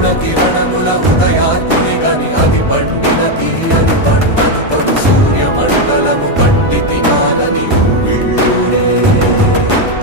అరుణ కిరణముల ఉదయాత్ముని గని అది పండిన తీయని పంటను పొడు సూర్యమండలము పట్టి తినాలని ఊళ్ళూరే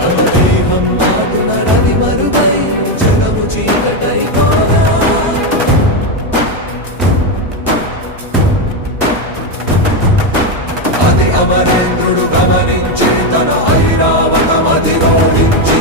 తన దేహం మాటున రవి మరుగై జగము చీకటై అది అమరేంద్రుడు గమనించి తన ఐరావతమధిరోహించి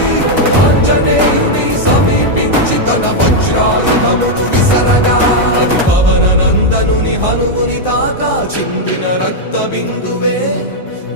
ఆంజనేయుని సమీపించి తన వజ్రాయుధమును విసరగా అది పవన నందనుని హనువుని తాకా చిందిన రక్త బిందువే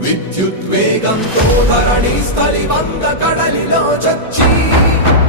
విద్యుద్వేగంతో ధరణి స్థలి వంద కడలిలో చచ్చి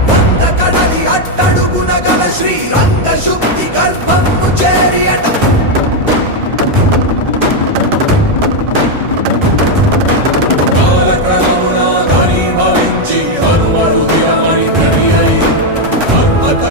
వంద కడలి అట్టడుగున గల శ్రీ